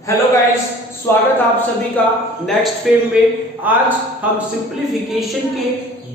Hello guys, स्वागत आप सभी का नेक्स्ट फेम में। आज हम सिंप्लीफिकेशन के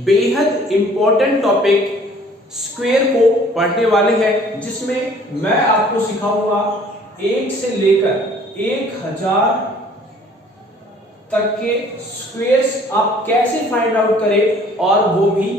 बेहद इंपॉर्टेंट टॉपिक स्क्वायर को पढ़ने वाले हैं, जिसमें मैं आपको सिखाऊंगा 1 से लेकर 1000 तक के स्क्वायर्स आप कैसे फाइंड आउट करें, और वो भी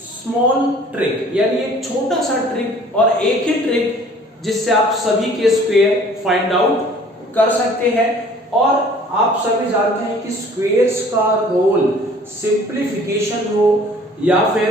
स्मॉल ट्रिक, यानी एक छोटा सा ट्रिक और एक ही ट्रिक जिससे आप सभी के स्क्वायर फाइंड आउट कर सकते हैं। और आप सभी जानते हैं कि स्क्वायर्स का रोल सिंप्लीफिकेशन हो या फिर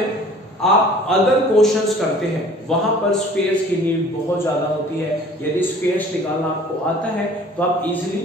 आप अदर क्वेश्चंस करते हैं, वहां पर स्क्वायर्स की नीड बहुत ज्यादा होती है। यदि स्क्वायर्स निकालना आपको आता है तो आप इजीली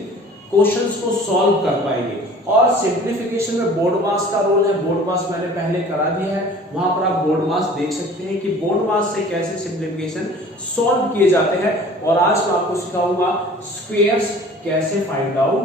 क्वेश्चंस को सॉल्व कर पाएंगे। और सिंप्लीफिकेशन में बोर्ड मास का रोल है। बोर्ड मास मैंने पहले करा दिया है, वहां पर आप बोर्ड मास देख सकते हैं कि बोर्ड मास से कैसे सिंप्लीफिकेशन सॉल्व किए जाते हैं। और आज मैं आपको सिखाऊंगा स्क्वायर्स कैसे फाइंड आउट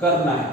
करना है।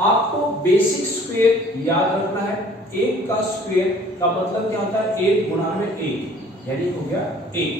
आपको बेसिक स्क्वायर याद रखना है। 1 का स्क्वायर का मतलब क्या होता है? 1 गुणा में 1, यानी हो गया 1।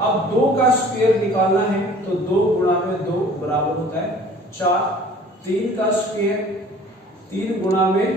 अब 2 का स्क्वायर निकालना है तो 2 गुणा में 2 बराबर होता है 4। 3 का स्क्वायर 3 गुणा में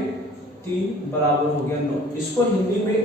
3 बराबर हो गया 9। इसको हिंदी में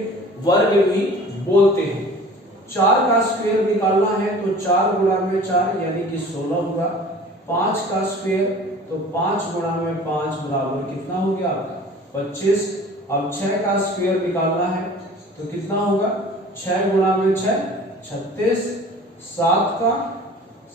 वर्ग भी बोलते हैं। 4 का स्क्वायर निकालना है तो 4 गुणा में 4 यानी कि 16 होगा। 5 का स्क्वायर तो 5 गुणा में 5 बराबर कितना हो गया आपका? 25। अब 6 का स्क्वायर निकालना है तो कितना होगा? 6 गुणा में 6 36। 7 का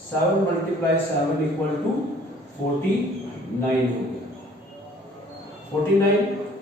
7 × 7 = 49 हो गया 49।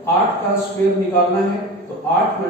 8 का स्क्वायर निकालना है तो 8 ×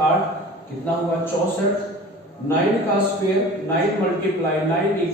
8 कितना होगा? 64। 9 का स्क्वायर 9 × 9 =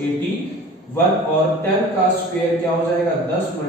81। और 10 का स्क्वायर क्या हो जाएगा? 10 ×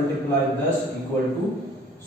10 =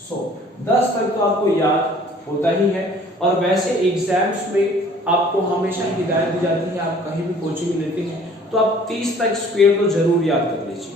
100। 10 तक तो आपको याद होता ही है। और वैसे एग्जाम्स में आपको हमेशा हिदायत दी जाती है, आप कहीं भी कोचिंग लेते हैं तो आप 30 तक स्क्वायर तो जरूर याद कर लीजिए।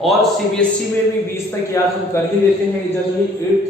और सीबीएसई में भी 20 तक याद हम कर ही लेते हैं। जनरली 8th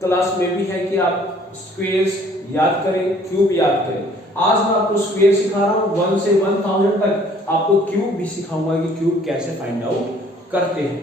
क्लास में भी है कि आप स्क्वायर्स याद करें, क्यूब याद करें। आज मैं आपको स्क्वायर सिखा रहा हूं 1 से 1000 तक। आपको क्यूब भी सिखाऊंगा कि क्यूब कैसे फाइंड आउट करते हैं।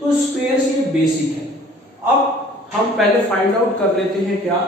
तो स्क्वायर्स ये बेसिक है। अब हम पहले फाइंड आउट कर लेते हैं क्या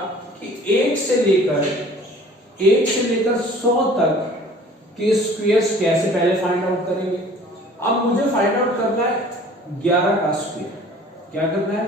कि 1 से लेकर 100 तक के स्क्वायर्स कैसे पहले फाइंड आउट करेंगे। अब मुझे फाइंड आउट करना है 11 का स्क्वायर। क्या करना है?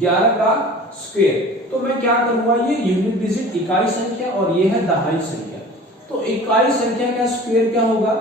11 का स्क्वायर। तो मैं क्या करूंगा, ये यूनिट डिजिट इकाई संख्या और ये है दहाई संख्या। तो इकाई संख्या का स्क्वायर क्या होगा?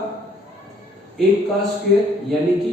1 का स्क्वायर यानी कि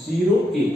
0 1।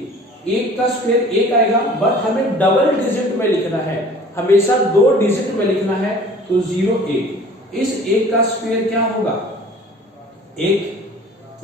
1 का स्क्वायर 1 आएगा, बट हमें डबल डिजिट में लिखना है, हमेशा 2 डिजिट में लिखना है। तो 0 1। इस 1 का स्क्वायर क्या होगा? 1।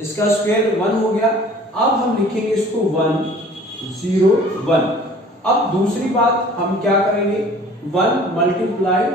इसका स्क्वायर 1 हो गया। अब हम लिखेंगे इसको 1 0 1। अब दूसरी बात हम क्या करेंगे? 1 × 1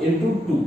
× 2,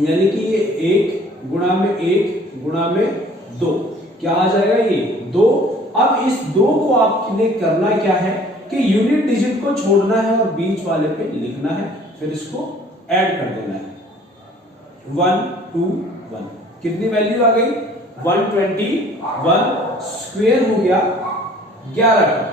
यानी कि ये 1 गुणा में 1 गुणा में 2 क्या आ जाएगा? ये 2। अब इस 2 को आपने करना क्या है कि यूनिट डिजिट को छोड़ना है और बीच वाले पे लिखना है, फिर इसको ऐड कर देना है। 1 2 1 कितनी वैल्यू आ गई? 121 स्क्वायर हो गया 11 का।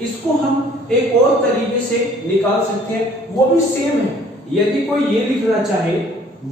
इसको हम एक और तरीके से निकाल सकते हैं, वो भी सेम है। यदि कोई ये लिखना चाहे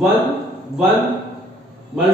1 1 ×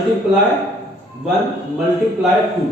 2,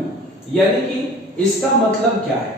यानी कि इसका मतलब क्या है?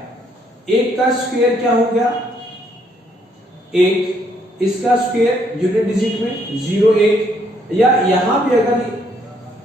1 का स्क्वायर क्या हो गया? 1। इसका स्क्वायर यूनिट डिजिट में 0 1, या यहां भी अगर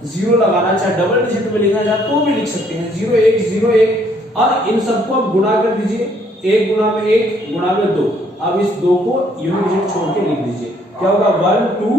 0 लगाना चाहे, डबल डिजिट में लिखना चाहे तो भी लिख सकते हैं 0 1 0 1। और इन सबको आप गुणा कर दीजिए, 1 गुणा में 1 गुणा में 2। अब इस 2 को यूनिट डिजिट छोड़ के लिख दीजिए, क्या होगा? 1 2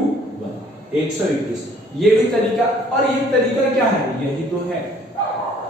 1 121। ये भी तरीका, और ये तरीका क्या है? यही तो है,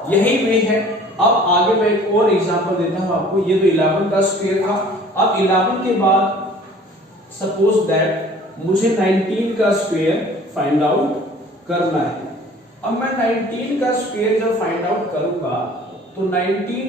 यही वे है। अब आगे मैं एक और एग्जांपल देता हूं आपको। ये तो 11 का स्क्वायर था। अब 11 के बाद सपोज दैट मुझे 19 का स्क्वायर फाइंड आउट करना है। अब मैं 19 का स्क्वायर जब फाइंड आउट करूंगा तो 19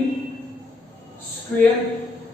स्क्वायर,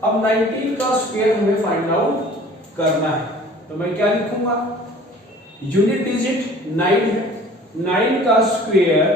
अब 19 का स्क्वायर हमें फाइंड आउट करना है, तो मैं क्या लिखूंगा? यूनिट डिजिट 9 है, 9 का स्क्वायर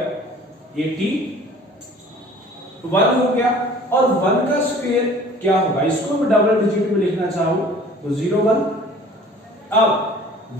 81 हो गया। और 1 का स्क्वायर क्या होगा, इसको भी डबल डिजिट में लिखना चाहूं तो 01। अब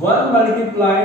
1 मल्टीप्लाई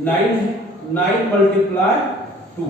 9 है, 9 मल्टीप्लाई 2,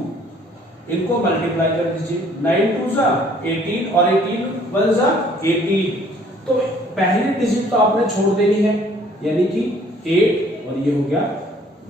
इनको मल्टीप्लाई कर दीजिए। 9 2 जा 18 और 18 1 जा 18। तो पहली डिजिट तो आपने छोड़ देनी है, यानी कि 8 और ये हो गया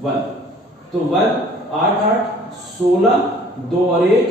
1। तो 1 8 8 16 2 और 1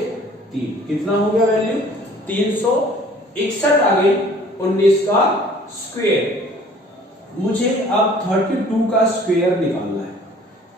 3, कितना हो गया वैल्यू 361 आ गई। 19 का स्क्वायर। मुझे अब 32 का स्क्वायर निकालना है।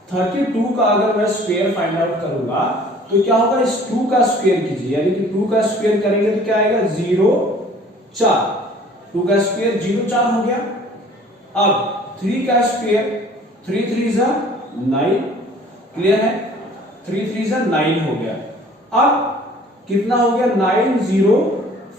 32 का अगर मैं स्क्वायर फाइंड आउट करूंगा तो क्या होगा, इस 2 का स्क्वायर कीजिए, यानी कि 2 का स्क्वायर करेंगे तो क्या आएगा 0 4। 2 का स्क्वायर 0 4 हो गया। अब 3 का स्क्वायर 3 3 जा 9, क्लियर है, 3 3 जा 9 हो गया। अब कितना हो गया 9 0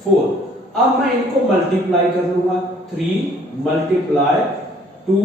4। अब मैं इनको मल्टीप्लाई कर लूंगा, 3 मल्टीप्लाई 2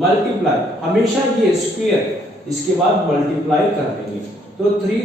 मल्टीप्लाई, हमेशा ये स्क्वायर इसके बाद मल्टीप्लाई कर लेंगे। तो 3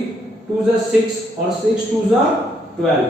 2 जा 6 और 6 2 जा 12।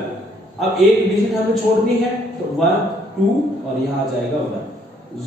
अब एक डिजिट हमें छोड़नी है तो 1 2 और यहां आ जाएगा 1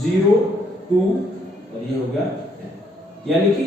0 2 और ये हो गया 10, यानी कि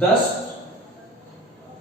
10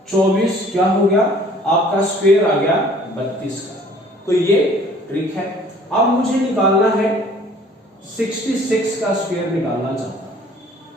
24 क्या हो गया आपका स्क्वायर आ गया 32 का। तो ये ट्रिक है। अब मुझे निकालना है 66 का स्क्वायर निकालना चाहता हूं।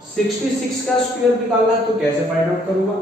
66 का स्क्वायर निकालना है तो कैसे फाइंड आउट करूंगा,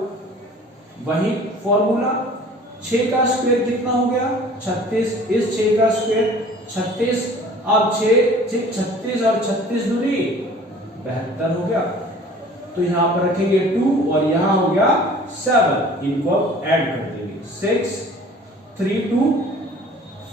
वही फॉर्मूला। 6 का स्क्वायर कितना हो गया 36, इस 6 का स्क्वायर 36। अब 6 36 और 36 दूनी 72 हो गया। तो यहां पर रखेंगे 2 और यहां हो गया 7, इनको ऐड कर देंगे 6 3 2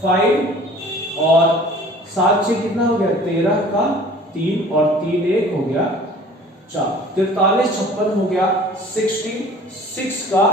5 और 7 6 कितना हो गया 13 का 3 और 3 1 हो गया 4, 43 56 हो गया 66 का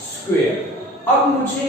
स्क्वायर। अब मुझे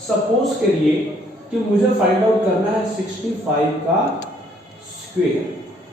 सपोज करिए कि मुझे फाइंड आउट करना है 65 का स्क्वायर।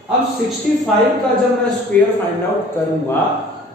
अब 65 का जब मैं स्क्वायर फाइंड आउट करूंगा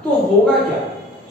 तो होगा क्या,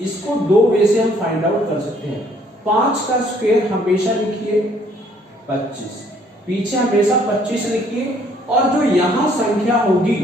इसको दो वे से हम फाइंड आउट कर सकते हैं। 5 का स्क्वायर हमेशा लिखिए 25, पीछे हमेशा 25 लिखिए, और जो यहां संख्या होगी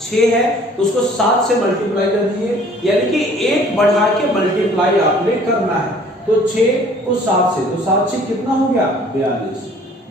6 है तो उसको 7 से मल्टीप्लाई कर दिए, यानी कि 1 बढ़ा के मल्टीप्लाई आपने करना है। तो 6 को 7 से, तो 7 से कितना हो गया 42,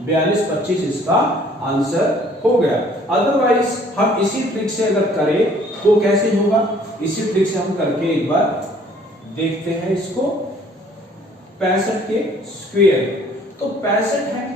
42 25 इसका आंसर हो गया। अदरवाइज हम इसी ट्रिक से अगर करें तो कैसे होगा, इसी ट्रिक से हम करके एक बार देखते हैं इसको। 65 के स्क्वायर तो 65 है,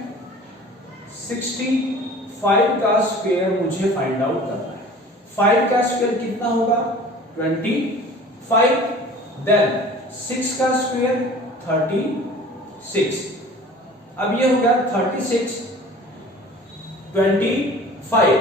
65 का स्क्वायर मुझे फाइंड आउट करना है। 5 का स्क्वायर कितना होगा 25, देन 6 का स्क्वायर 36। अब ये हो गया 36 25।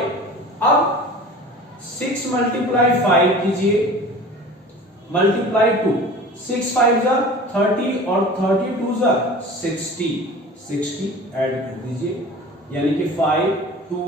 अब 6 मल्टीप्लाई 5 कीजिए मल्टीप्लाई 2, 6 5 जा 30 और 32 जा 60 ऐड कर दीजिए, यानी कि 5 2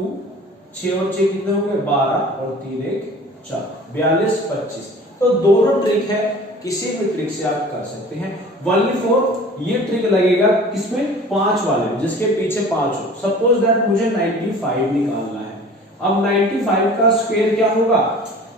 6 और 6 कितने हो गए 12 और 3 1 4, 42 25। तो दोनों ट्रिक है, किसी भी ट्रिक से आप कर सकते हैं। ओनली फॉर ये ट्रिक लगेगा किसमें 5 वाले में, जिसके पीछे 5 हो। सपोज दैट मुझे 95 निकालना है। अब 95 का स्क्वायर क्या होगा,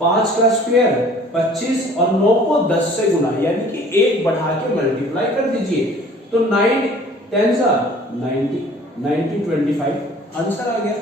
5 का स्क्वायर 25 और 9 को 10 से गुना, यानी कि 1 बढ़ा के मल्टीप्लाई कर दीजिए। तो 9 10 90 25 आंसर आ गया।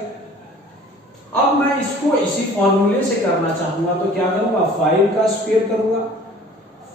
अब मैं इसको इसी फॉर्मूले से करना चाहूंगा तो क्या करूंगा, 5 का स्क्वायर करूंगा,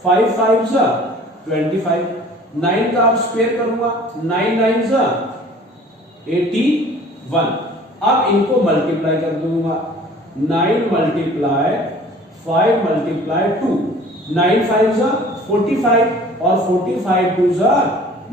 5 5 जा 25, 9 का आप स्क्वायर करूंगा, 9 9 जा 81। अब इनको मल्टीप्लाई कर दूंगा, 9 मल्टीप्लाई 5 मल्टीप्लाई 2, 9 5 जा 45 और 45 2 जा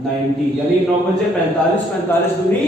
90, यानी 9 बजे 45, 45 दूनी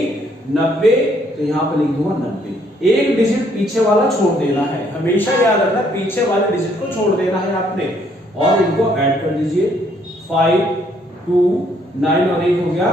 90। तो यहां पर लिख दूंगा 90। एक डिजिट पीछे वाला छोड़ देना है, हमेशा याद रखना पीछे वाले डिजिट को छोड़ देना है आपने, और इनको ऐड कर दीजिए। 5 2 9 और 1 हो गया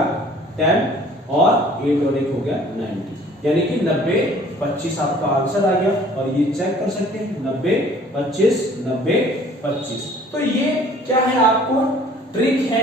10 और 8 और 1 हो गया 90, यानी कि 90 25 आपका आंसर आ गया। और ये चेक कर सकते हैं 90 25 90 25। तो ये क्या है, आपको ट्रिक है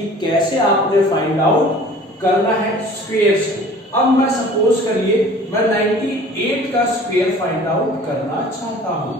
कि कैसे आपने फाइंड आउट करना है स्क्वेयर्स को। अब मैं सपोज करिए मैं 98 का स्क्वायर फाइंड आउट करना चाहता हूं।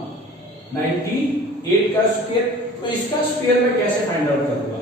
98 का स्क्वायर, तो इसका स्क्वायर मैं कैसे फाइंड आउट करूंगा?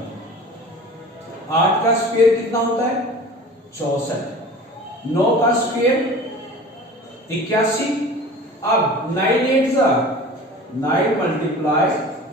8 का स्क्वायर कितना होता है? 64। 9 का स्क्वायर 81। अब 9 8 जा 9 मल्टीप्लाई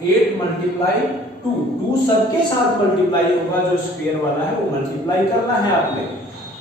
8 मल्टीप्लाई 2 सबके साथ मल्टीप्लाई होगा, जो स्क्वायर वाला है वो मल्टीप्लाई करना है आपने।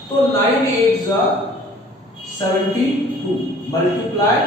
तो 9 8 जा 72 मल्टीप्लाई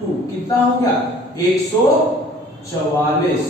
2 कितना हो गया? 144।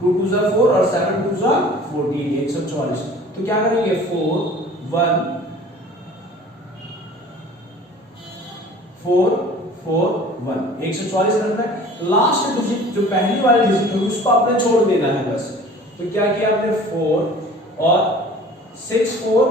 2 2 जा 4 और 7 2 जा 14, 144। तो क्या करेंगे? 4 1 4 4 1 144 रखना है। लास्ट डिजिट जो पहली वाली डिजिट होगी उसको आपने छोड़ देना है बस। तो क्या किया आपने? 4 और 6 4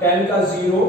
10 का 0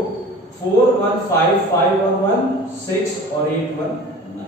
4 1 5 5 1 1 6 और 8 1 9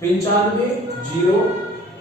95 0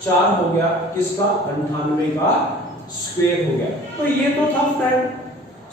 4 हो गया किसका? 98 का स्क्वायर हो गया। तो ये तो था फ्रेंड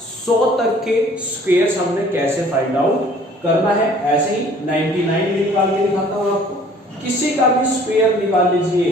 100 तक के स्क्वायर्स हमने कैसे फाइंड आउट करना है। ऐसे ही 99 निकाल के दिखाता हूं आपको। किसी का भी स्क्वायर निकाल लीजिए,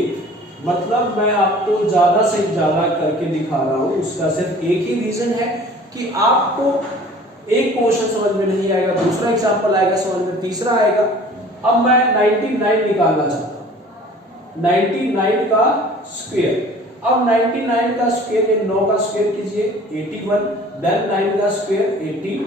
मतलब मैं आपको ज्यादा से ज्यादा करके दिखा रहा हूं। उसका सिर्फ एक ही रीजन है कि आपको एक क्वेश्चन समझ में नहीं आएगा, दूसरा एग्जांपल आएगा समझ में, तीसरा आएगा। अब मैं 99 निकालना चाहता हूं, 99 का स्क्वायर। अब 99 का स्क्वायर 9 का स्क्वायर कीजिए 81, देन 9 का स्क्वायर 81।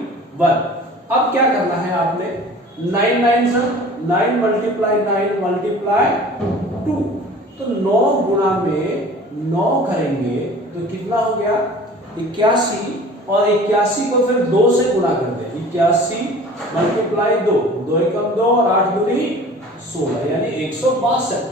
अब क्या करना है आपने? 9 9 से 9 मल्टीप्लाई 9 मल्टीप्लाई 2, तो 9 गुणा में 9 करेंगे तो कितना हो गया? 81, और 81 को फिर 2 से गुणा कर दें। 81 मल्टीप्लाई 2, 2 एकम 2 और 8 दूनी 16 यानी 162।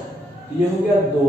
ये हो गया 2,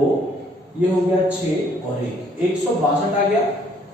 ये हो गया 6 और 1, 162 आ गया।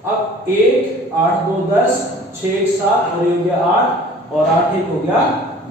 अब 1 8 2 10 6 1 7 और ये हो गया 8 और 8 1 हो गया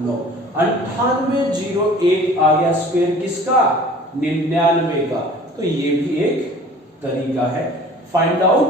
9। 98 0 1 आ गया स्क्वायर किसका? 99 का। तो ये भी एक तरीका है फाइंड आउट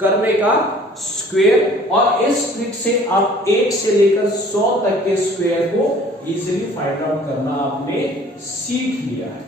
करने का स्क्वायर, और इस ट्रिक से आप 1 से लेकर 100 तक के स्क्वायर को इजीली फाइंड आउट करना आपने सीख लिया है।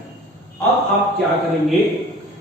अब आप क्या करेंगे?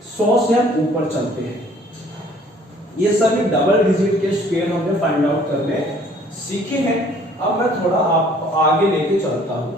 100 से हम ऊपर चलते हैं। ये सभी डबल डिजिट के स्क्वायर हमने फाइंड आउट करने सीखे हैं। अब मैं थोड़ा आपको आगे लेके चलता हूं।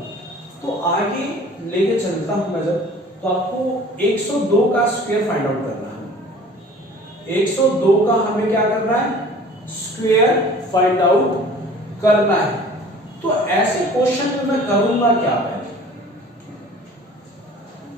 तो आगे लेके चलता हूं मैं जब, तो आपको 102 का स्क्वायर फाइंड आउट करना है। 102 का हमें क्या करना है? स्क्वायर फाइंड आउट करना है। तो ऐसे क्वेश्चन में मैं करूंगा क्या? पहले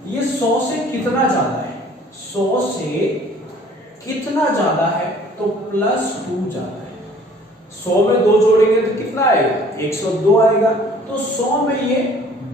ये 100 से कितना ज्यादा है? 100 से कितना ज्यादा है? तो +2 ज्यादा है। 100 में 2 जोड़ेंगे तो कितना आएगा? 102 आएगा। तो 100 में ये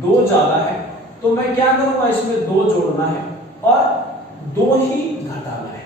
2 ज्यादा है, तो मैं क्या करूंगा? इसमें 2 जोड़ना है और 2 ही घटाना है,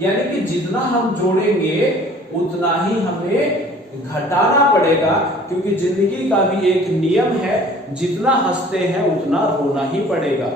यानी कि जितना हम जोड़ेंगे उतना ही हमें घटाना पड़ेगा, क्योंकि जिंदगी का भी एक नियम है, जितना हंसते हैं उतना रोना ही पड़ेगा।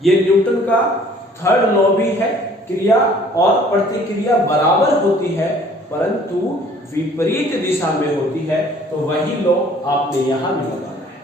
ये न्यूटन का 3rd लॉ भी है, क्रिया और प्रतिक्रिया बराबर होती है परंतु विपरीत दिशा में होती है। तो वही लॉ आपने यहां में लगाना है।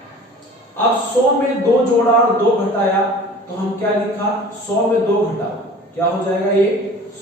अब 100 में 2 जोड़ा और 2 घटाया, तो हम क्या लिखा? 100 में 2 घटाओ, क्या हो जाएगा? ये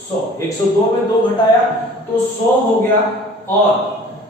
100। 102 में 2 घटाया तो 100 हो गया, और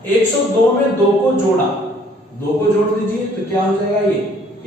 102 में 2 को जोड़ा, 2 को जोड़ दीजिए तो क्या हो जाएगा? ये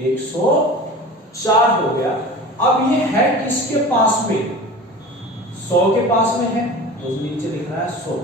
104 हो गया। अब ये है किसके पास में? 100 के पास में है, तो नीचे लिख रहा है 100।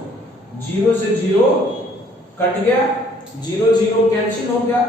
0 से 0 कट गया, 0 0 कैंसिल हो गया,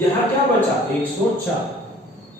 यहां क्या बचा? 104।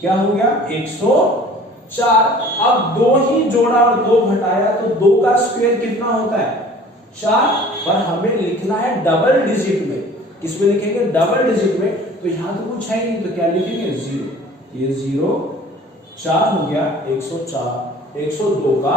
क्या हो गया? 104। अब 2 ही जोड़ा और 2 घटाया, तो 2 का स्क्वायर कितना होता है? 4। पर हमें लिखना है डबल डिजिट में। किसमें लिखेंगे? डबल डिजिट में। तो यहां तो कुछ है ही नहीं, तो क्या लिखेंगे? 0। ये 0 4 हो गया, 104, 102 का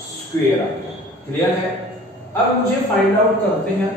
स्क्वायर आ गया। क्लियर है? अब मुझे फाइंड आउट करते हैं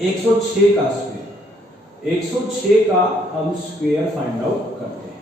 106 का स्क्वायर। 106 का हम स्क्वायर फाइंड आउट करते हैं।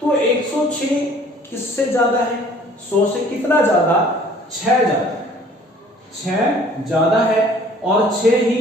तो 106 किससे ज्यादा है? 100 से कितना ज्यादा? 6 ज्यादा है। 6 ज्यादा है और 6 ही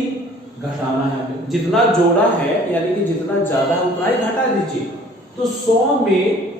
घटाना है, जितना जोड़ा है यानी कि जितना ज्यादा है उतना ही घटा दीजिए। तो 100 में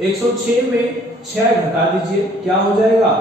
106 में 6 घटा दीजिए, क्या हो जाएगा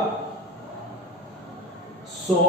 100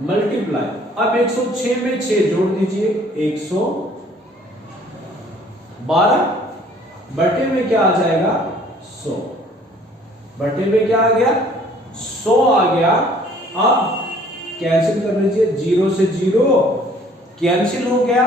मल्टीप्लाई, अब 106 में 6 जोड़ दीजिए 112 बटे में क्या आ जाएगा 100, बटे में क्या आ गया 100 आ गया। अब कैंसिल कर लीजिए, 0 से 0 कैंसिल हो गया।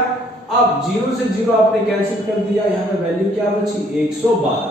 अब 0 से 0 आपने कैंसिल कर दिया, यहां पे वैल्यू क्या बची 112।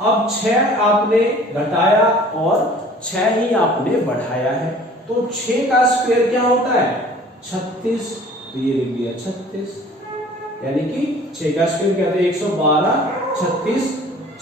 अब 6 आपने घटाया और 6 ही आपने बढ़ाया है, तो 6 का स्क्वायर क्या होता है 36, तो ये लिख दिया 36, यानी कि 6 का स्क्वायर क्या होता है 112, 36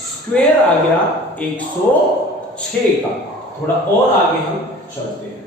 स्क्वायर आ गया 106 का। थोड़ा और आगे हम चलते हैं,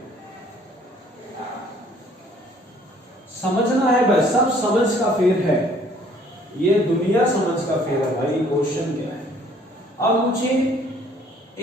समझना है बस, सब समझ का फेर है, ये दुनिया समझ का फेर है भाई। क्वेश्चन क्या है, अब मुझे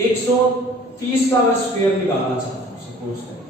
130 का मैं स्क्वायर निकालना चाहता हूं, सपोज करिए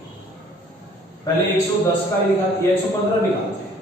पहले 110 का निकाल या 115 निकालते हैं।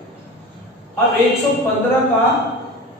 अब 115 का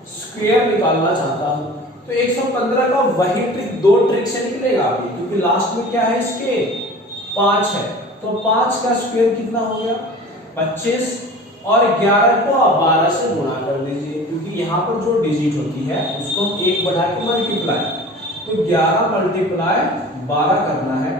स्क्वायर निकालना चाहता हूं, तो 115 का वही ट्रिक 2 ट्रिक से निकलेगा अभी, क्योंकि लास्ट में क्या है इसके 5 है, तो 5 का स्क्वायर कितना हो गया 25, और 11 को आप 12 से गुणा कर दीजिए, क्योंकि यहाँ पर जो डिजिट होती है उसको हम 1 बढ़ा के मल्टीप्लाई, तो 11 मल्टीप्लाई 12 करना है,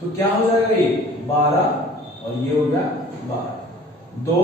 तो क्या हो जाएगा ये 12 और ये हो गया 12, 2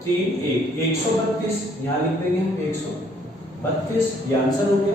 3 1 132, यहाँ लिख देंगे हम 132, ये आंसर हो गया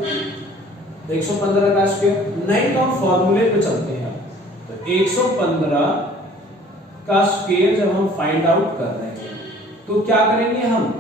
115 का स्क्वायर। नहीं तो हम फॉर्मूले पे चलते हैं, तो 115 का स्क्वायर जब हम फाइंड आउट कर रहे हैं तो क्या करेंगे हम,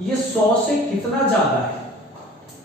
ये 100 से कितना ज्यादा है,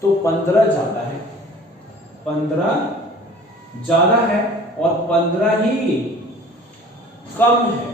तो 15 ज्यादा है, 15 ज्यादा है और 15 ही कम है,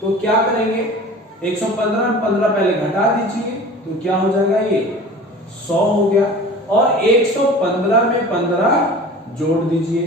तो क्या करेंगे 115 में 15 पहले घटा दीजिए, तो क्या हो जाएगा ये 100 हो गया, और 115 में 15 जोड़ दीजिए,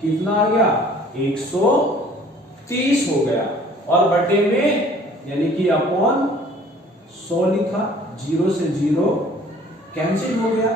कितना आ गया 130 हो गया, और बटे में यानी कि अपॉन 100 लिखा, 0 से 0 कैंसिल हो गया।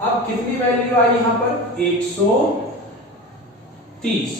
अब कितनी वैल्यू आई यहां पर 130,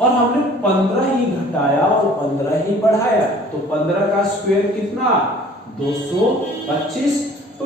और हमने 15 ही घटाया और 15 ही बढ़ाया, तो 15 का स्क्वायर कितना 225, तो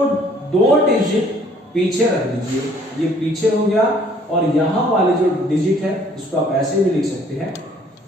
2 डिजिट पीछे रख दीजिए, ये पीछे हो गया, और यहां वाले जो डिजिट है इसको आप ऐसे भी लिख सकते हैं,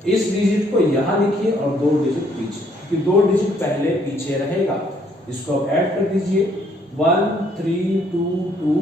इस डिजिट को यहां लिखिए और 2 डिजिट पीछे, क्योंकि 2 डिजिट पहले पीछे रहेगा, इसको आप ऐड कर दीजिए 1 3 2 2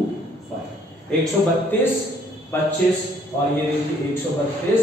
5 132 25, और ये देखिए 132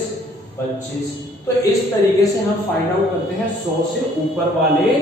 25। तो इस तरीके से हम फाइंड आउट करते हैं 100 से ऊपर वाले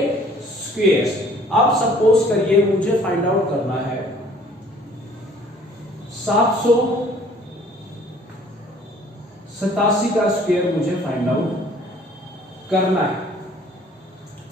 स्क्वायर्स। अब सपोज करिए मुझे फाइंड आउट करना है 787 का स्क्वायर मुझे फाइंड आउट करना है,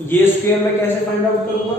ये स्क्वायर मैं कैसे फाइंड आउट करूंगा,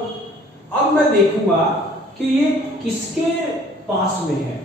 अब मैं देखूंगा कि ये किसके पास में है,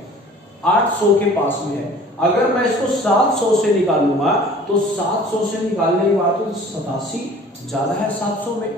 800 के पास में है। अगर मैं इसको 700 से निकालूंगा तो 700 से निकालने के बाद तो 87 ज्यादा है 700 में,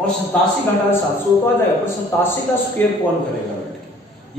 और 87 घटा 700 तो आ जाएगा, पर 87 का स्क्वायर कौन करेगा बैठ के,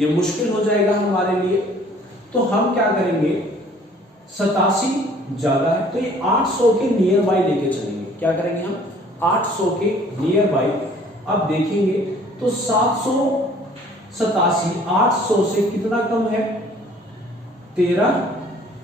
ये मुश्किल हो जाएगा हमारे लिए। तो हम क्या करेंगे, 87 ज्यादा है तो ये 800 के नियर बाई लेके चलेंगे, क्या करेंगे हम 800 के नियर बाई। अब देखेंगे तो 787 800 से कितना कम है 13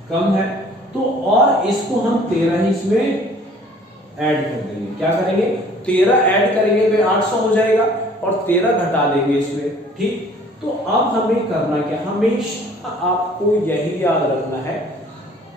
कम है, तो और इसको हम 13 ही इसमें ऐड कर देंगे, क्या करेंगे 13 ऐड करेंगे तो 800 हो जाएगा, और 13 घटा देंगे इसमें, ठीक। तो अब हमें करना क्या, हमेशा आपको यही याद रखना है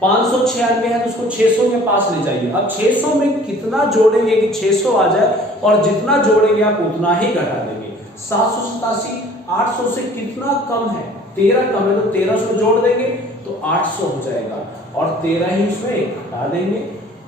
596 है तो उसको 600 के पास ले जाइए। अब 600 में कितना जोड़ेंगे कि 600 आ जाए, और जितना जोड़ेंगे आप उतना ही घटा देंगे। 787 800 से कितना कम है 13 कम है, तो 13 से जोड़ देंगे तो 800 हो जाएगा, और 13 ही उसमें घटा देंगे।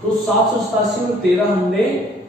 तो 787 में 13 हमने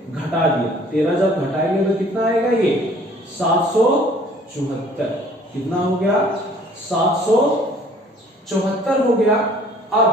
घटा दिया, 13 जब घटाएंगे तो कितना आएगा ये 774, कितना हो गया 774 हो गया। अब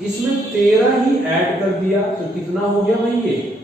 इसमें 13 ही ऐड कर दिया तो कितना हो गया भाई, ये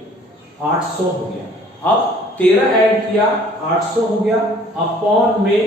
800 हो गया। अब 13 ऐड किया 800 हो गया, अपॉन में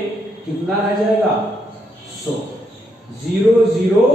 कितना रह जाएगा 100, 0 0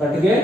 कट गए।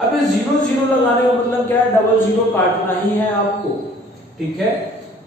अब ये 0 0 लगाने का मतलब क्या है, डबल 0 काटना ही है आपको, ठीक है।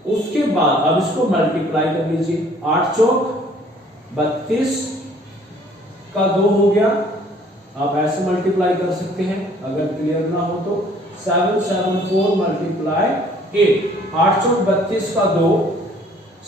उसके बाद अब इसको मल्टीप्लाई कर लीजिए, 8 चौक 32 का 2 हो गया। आप ऐसे मल्टीप्लाई कर सकते हैं अगर क्लियर ना हो तो, 7 7 4 मल्टीप्लाई 8, 8 चौक 32 का 2,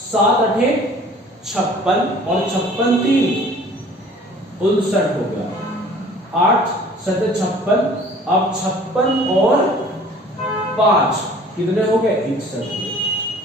7 8 56 और 56 3 59 हो गया, 8 7 56। अब 56 और 5 कितने हो गए, 61।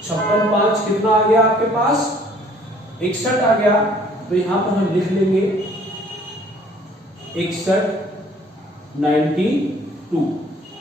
56 5 कितना आ गया आपके पास, 61 आ गया। तो यहां पर हम लिख लेंगे 61 92,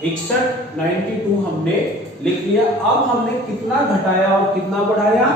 61 92 हमने लिख लिया। अब हमने कितना घटाया और कितना बढ़ाया,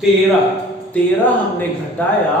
13 हमने घटाया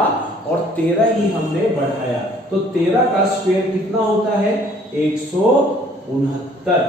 और 13 ही हमने बढ़ाया। तो 13 का स्क्वायर कितना होता है, 169।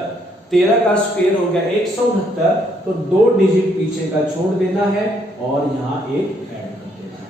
13 का स्क्वायर हो गया 169, तो 2 डिजिट पीछे का छोड़ देना है और यहाँ एक ऐड कर देना है।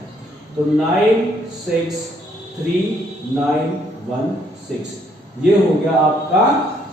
तो 963,916 ये हो गया आपका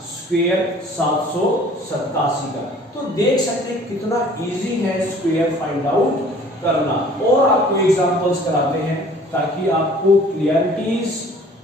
स्क्वायर 787 का। तो देख सकते हैं कितना इजी है स्क्वायर फाइंड आउट करना। और आपको एग्जांपल्स कराते हैं ताकि आपको क्लियरिटीज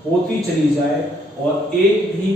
होती चली जाए और एक भी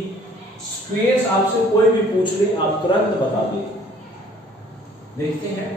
स्क्वेयर्स आपसे कोई भी पूछ ले आप तुरंत बता दें। देखते हैं,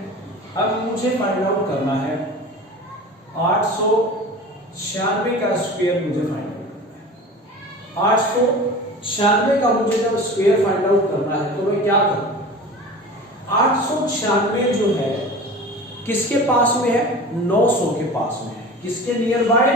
अब मुझे फाइंड आउट करना है 896 का स्क्वायर मुझे फाइंड आउट करना है। 896 का मुझे जब स्क्वायर फाइंड आउट करना है तो मैं क्या करूं, 896 जो है किसके पास में है, 900 के पास में है। किसके नियर बाय,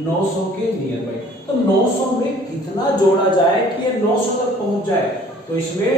900 के नियर बाय। तो 900 में कितना जोड़ा जाए कि ये 900 तक पहुंच जाए, तो इसमें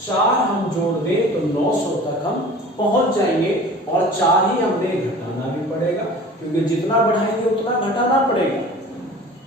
4 हम जोड़ दें तो 900 तक हम पहुंच जाएंगे। और 4 ही हमने घटाना भी पड़ेगा क्योंकि जितना बढ़ाएंगे उतना घटाना पड़ेगा।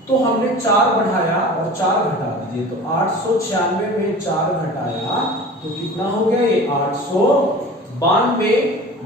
तो हमने 4 बढ़ाया और 4 घटा दीजिए, तो 896 में 4 घटाया तो कितना हो गया, ये 892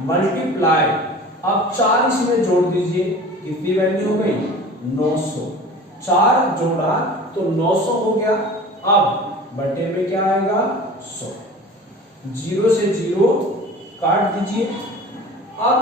मल्टीप्लाई। अब 4 इसमें जोड़ दीजिए, कितनी वैल्यू हो गई, 900। 4 जोड़ा तो 900 हो गया। अब बटे में क्या आएगा, 100। 0 से 0 काट दीजिए। अब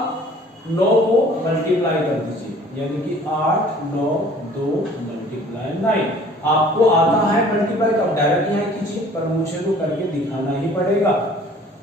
9 को मल्टीप्लाई कर दीजिए, यानी कि 8 9 2 मल्टीप्लाई 9। आपको आता है मल्टीप्लाई तो आप डायरेक्ट यहाँ कीजिए, पर मुझे तो करके दिखाना ही पड़ेगा।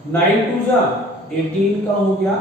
9 2 जा 18 का हो गया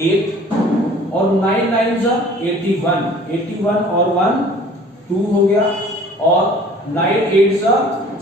8 और 9 9 जा 81, 81 और 1 2 हो गया और 9 8 जा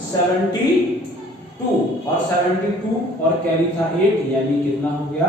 72 और 72 और कैरी था 8, यानी कितना हो गया,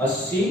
80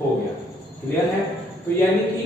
हो गया। क्लियर है। तो यानी कि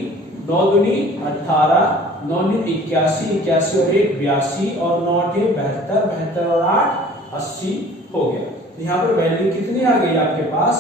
9 दूनी 18, 9 दूनी 81, 81 और 1 82 और 9 8 72, 72 और 8 80 हो गया। यहाँ पर वैल्यू कितनी आ गई आपके पास,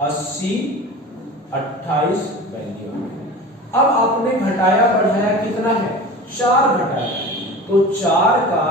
80 28 वैल्यू आ गई। अब आपने घटाया बढ़ाया कितना है, 4 घटाया, तो 4 का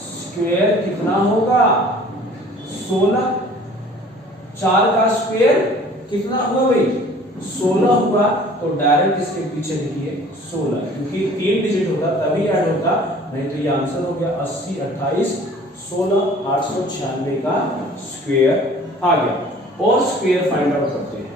स्क्वायर कितना होगा, 16। 4 का स्क्वायर कितना हुआ भाई, 16 हुआ। तो डायरेक्ट इसके पीछे लिखिए 16, क्योंकि 3 डिजिट होता तभी ऐड होता, नहीं तो ये आंसर हो गया 80 28 16 896 का स्क्वायर आ गया। और स्क्वायर फाइंड आउट करते हैं।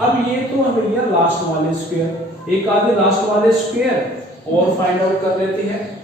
अब ये तो हमें लिया लास्ट वाले स्क्वायर, एक आधे लास्ट वाले स्क्वायर और फाइंड आउट कर लेते हैं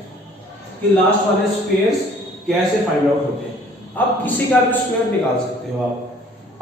कि लास्ट वाले स्क्वायर्स कैसे फाइंड आउट होते हैं। अब किसी का भी स्क्वायर निकाल सकते हो आप।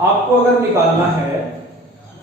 आपको अगर निकालना है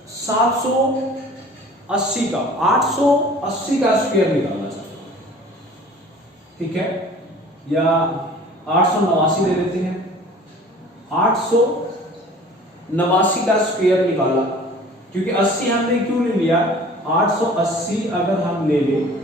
780 का, 880 का स्क्वायर निकालना चाहते हो, ठीक है, या 889 ले लेते हैं। 889 का स्क्वायर निकाला, क्योंकि 80 हमने क्यों ले लिया, 880 अगर हम ले लें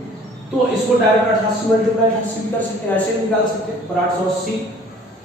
तो इसको डायरेक्ट 88 मल्टीप्लाई 88 भी कर सकते हैं, ऐसे निकाल सकते हैं, पर 880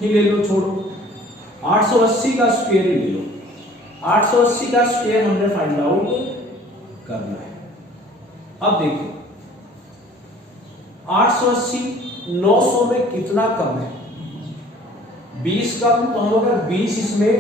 ही ले लो, छोड़ो 880 का स्क्वायर ही ले लो। 880 का स्क्वायर हमने फाइंड आउट करना है। अब देखिए 880 900 में कितना कम है? 20 कम। तो हम अगर 20 इसमें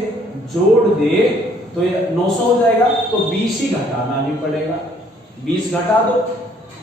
जोड़ दे तो ये 900 हो जाएगा, तो 20 ही घटाना नहीं पड़ेगा, 20 घटा दो।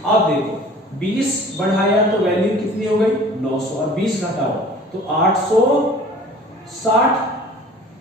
अब देखो 20 बढ़ाया तो वैल्यू कितनी हो गई? 900, और 20 घटाओ तो 860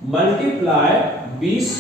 मल्टीप्लाई 20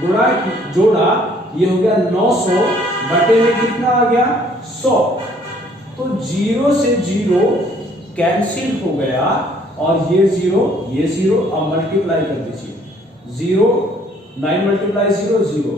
गुणा जोड़ा, ये हो गया 900 बटे में कितना आ गया? 100। तो 0 से 0 कैंसिल हो गया, और ये 0 अब मल्टीप्लाई कर दीजिए। 0 9 मल्टीप्लाई 0 0,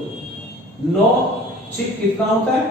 9 6 कितना होता है?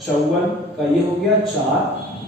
54 का ये हो गया 4,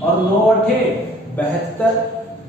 और 9 8 72,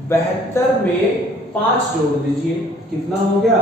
72 में 5 जोड़ दीजिए, कितना हो गया?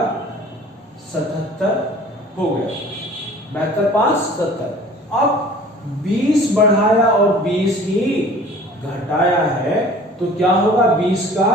77 हो गया। 72 5 77। अब 20 बढ़ाया और 20 ही घटाया है, तो क्या होगा? 20 का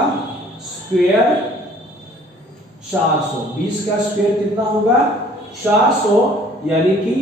स्क्वायर 400। 20 का स्क्वायर कितना होगा? 400, यानी कि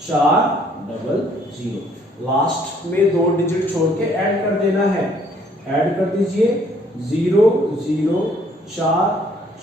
400। लास्ट में 2 डिजिट छोड़ के ऐड कर देना है। ऐड कर दीजिए 0 0 4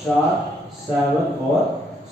4 7 और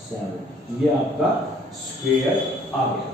7, ये आपका स्क्वायर आ गया।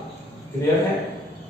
क्लियर है?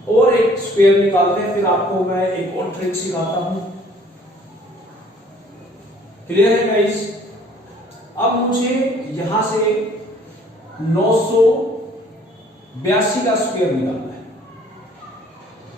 और एक स्क्वायर निकालते हैं, फिर आपको मैं एक और ट्रिक सिखाता हूं। क्लियर है गाइस? अब मुझे यहां से 982 का स्क्वायर निकालना है।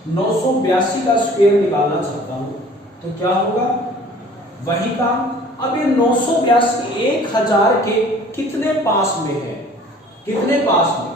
982 का स्क्वायर निकालना चाहता हूं, तो क्या होगा? वही काम। अब ये 982 1000 के कितने पास में है? कितने पास में?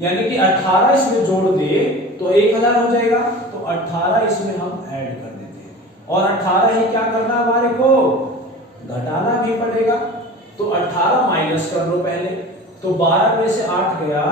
यानी कि 18 इसमें जोड़ दे तो 1000 हो जाएगा, तो 18 इसमें हम ऐड कर देते हैं। और 18 ही क्या करना हमारे को? घटाना भी पड़ेगा, तो 18 माइनस कर लो पहले। तो 12 में से 8 गया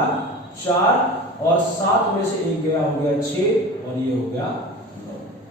4, और 7 में से 1 गया, हो गया 6, और ये हो गया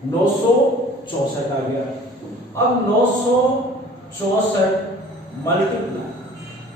964 आ गया। अब 964 मल्टीप्लाई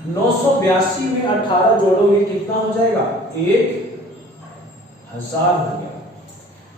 982 में 18 जोड़ोगे कितना हो जाएगा? 1000 हो गया।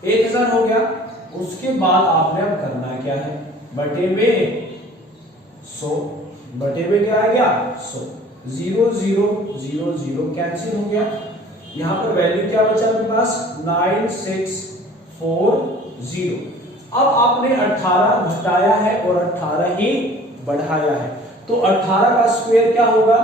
1000 हो गया। उसके बाद आपने अब करना क्या है? बटे में 100, बटे में क्या आ गया? 100। 0 0 0 0 कैंसिल हो गया। यहां पर वैल्यू क्या बचा मेरे पास? 9640। अब आपने 18 घटाया है और 18 ही बढ़ाया है, तो 18 का स्क्वायर क्या होगा?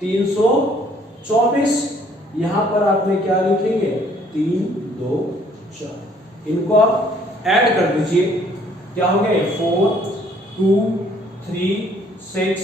324। यहां पर आपने क्या लिखेंगे? 3 2 4। इनको आप ऐड कर दीजिए, क्या हो गए? 4 2 3 6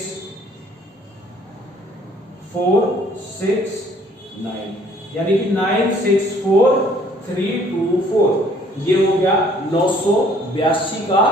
4 6 9, यानी कि 964324। ये हो गया 982 का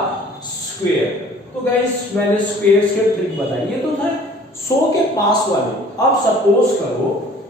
स्क्वायर। तो गाइस मैंने स्क्वायर से ट्रिक बताई, ये तो था 100 के पास वाले। अब सपोज करो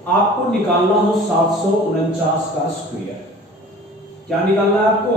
आपको निकालना हो 749 का स्क्वायर। क्या निकालना है आपको?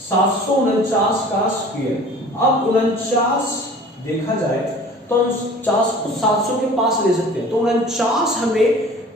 749 का स्क्वायर। अब 49 देखा जाए तो 49 को 700 के पास ले सकते हैं, तो 49 हमें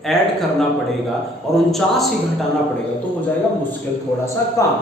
ऐड करना पड़ेगा और 49 ही घटाना पड़ेगा, तो हो जाएगा मुश्किल थोड़ा सा काम।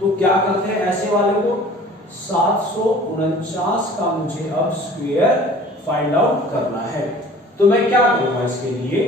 तो क्या करते हैं ऐसे वाले को? 749 का मुझे अब स्क्वायर फाइंड आउट करना है, तो मैं क्या करूंगा इसके लिए?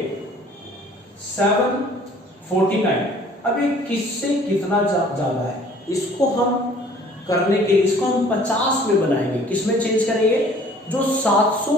749। अब ये किससे कितना ज्यादा है, इसको हम करने के लिए इसको हम 50 में बनाएंगे। किसमें चेंज करेंगे? जो 700,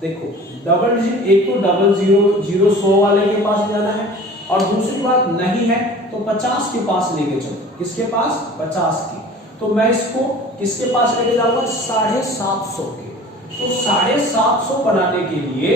देखो डबल, एक तो 00 100 वाले के पास जाना है, और दूसरी बात नहीं है तो 50 के पास लेके चलो। किसके पास? 50 के। तो मैं इसको किसके पास लेके जाऊंगा? 750 के। तो 750 बनाने के लिए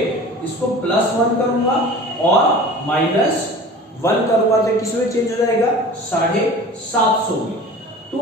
इसको +1 करूंगा और -1 करूंगा, तो किसमें चेंज हो जाएगा? 750 में। तो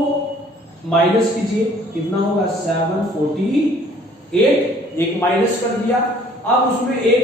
माइनस कीजिए, कितना होगा? 748, एक माइनस कर दिया। अब उसमें एक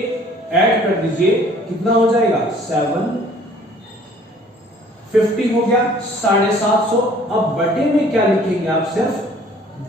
ऐड कर दीजिए, कितना हो जाएगा? 750 हो गया। 750। अब बटे में क्या लिखेंगे आप? सिर्फ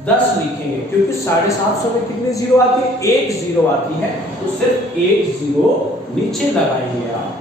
10 लिखेंगे, क्योंकि 750 में कितने जीरो आती है? 1 जीरो आती है, तो सिर्फ 1 जीरो नीचे लगाएंगे आप।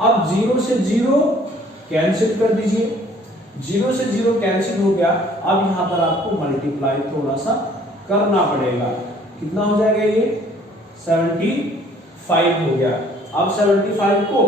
अब 0 से 0 कैंसिल कर दीजिए, 0 से 0 कैंसिल हो गया। अब यहाँ पर आपको मल्टीप्लाई थोड़ा सा करना पड़ेगा, कितना हो जाएगा ये 75 हो गया। अब 75 को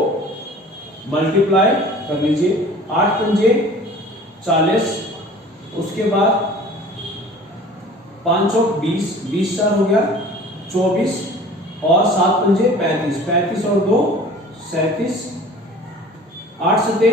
मल्टीप्लाई कर लीजिए, 8 पंजे 40, उसके बाद 5 चौक 20, 20 4 हो गया 24, और 7 पंजे 35, 35 और 2 37, 8 सते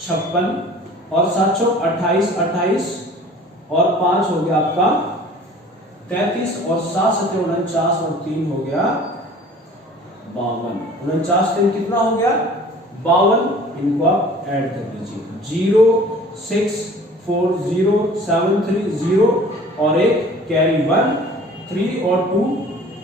56, और 7 चौक 28, 28 और 5 हो गया आपका 33, और 7 सते 49 और 3 हो गया 52। 49 3 कितना हो गया 52। इनको आप ऐड कर लीजिए, 0 6 4 0 7 3 0 और एक कैरी 1, 3 और 2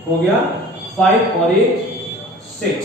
हो गया 5 और एक 6,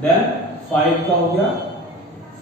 देन 5 का हो गया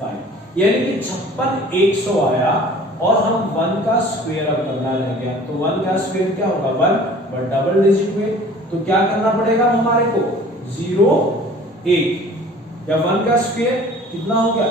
5, यानी कि 56 100 आया। और हम 1 का स्क्वायर अब करना रह गया, तो 1 का स्क्वायर क्या होगा 1, बट डबल डिजिट में, तो क्या करना पड़ेगा हमारे को 0 1, या 1 का स्क्वायर कितना हो गया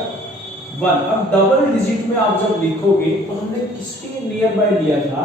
1। अब डबल डिजिट में आप जब लिखोगे तो हमने किसके नियर बाय लिया था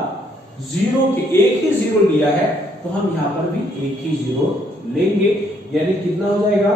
0 के, एक ही 0 लिया है, तो हम यहाँ पर भी एक ही 0 लेंगे, यानी कितना हो जाएगा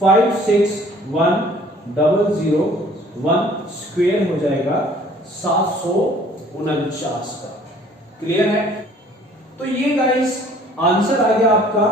5 6 1 0 0 1 स्क्वायर हो जाएगा 749 का। क्लियर है? तो ये गाइस आंसर आ गया आपका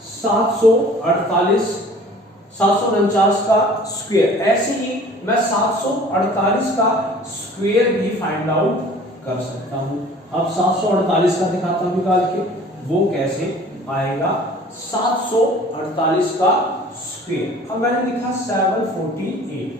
749 का स्क्वायर। ऐसे ही मैं 748 का स्क्वायर भी फाइंड आउट कर सकता हूं। अब 748 का दिखाता हूं निकाल के, वो कैसे आएगा 748 का स्क्वायर। अब मैंने लिखा 748,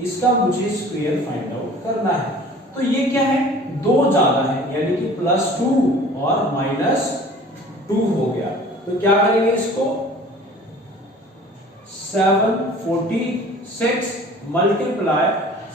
इसका मुझे स्क्वायर फाइंड आउट करना है। तो ये क्या है 2 ज्यादा है, यानी कि +2 और -2 हो गया। तो क्या करेंगे इसको 746 मल्टीप्लाई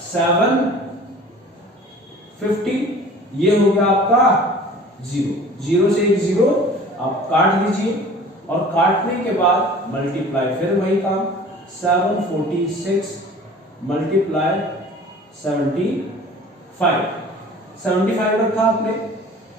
750, ये हो गया आपका 0, 0 से एक 0 आप काट लीजिए, और काटने के बाद मल्टीप्लाई फिर वही काम 746 मल्टीप्लाई 75 रखा आपने,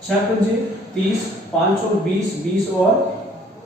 6 पंजे 30, 5 और 20, 20 और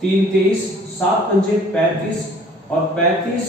3 23, 7 पंजे 35 और 35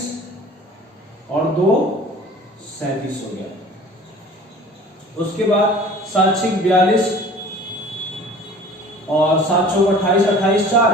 और 2 37 हो गया। उसके बाद 7 6 42 और 7 चौक 28, 28 4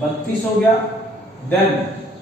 32 हो गया। देन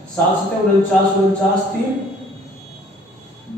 7 7 49 49 3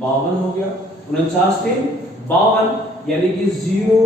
52 हो गया, 49 3 52, यानी कि 0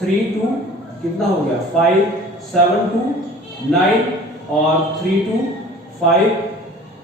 3 2 कितना हो गया 5 7 2 9 और 3 2 5,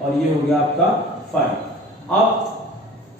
और ये हो गया आपका 5। अब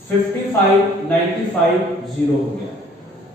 55 95 0 हो गया।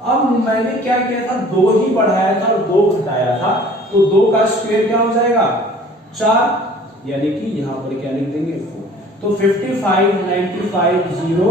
अब मैंने क्या किया था 2 ही बढ़ाया था और 2 घटाया था, तो 2 का स्क्वायर क्या हो जाएगा 4, यानी कि यहां पर क्या लिख देंगे 4। तो 55 95 0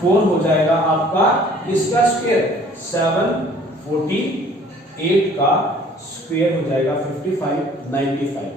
4 हो जाएगा आपका इसका स्क्वायर, 748 का स्क्वायर हो जाएगा 55 95।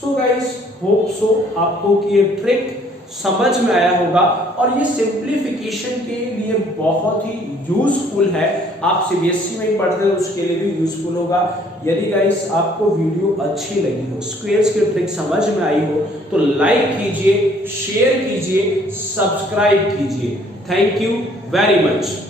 सो गाइस होप सो आपको कि ये ट्रिक समझ में आया होगा, और ये सिंप्लीफिकेशन के लिए बहुत ही यूजफुल है। आप सीबीएसई में ही पढ़ते हो उसके लिए भी यूजफुल होगा। यदि गाइस आपको वीडियो अच्छी लगी हो, स्क्वेयर्स की ट्रिक समझ में आई हो, तो लाइक कीजिए, शेयर कीजिए, सब्सक्राइब कीजिए। Thank you very much.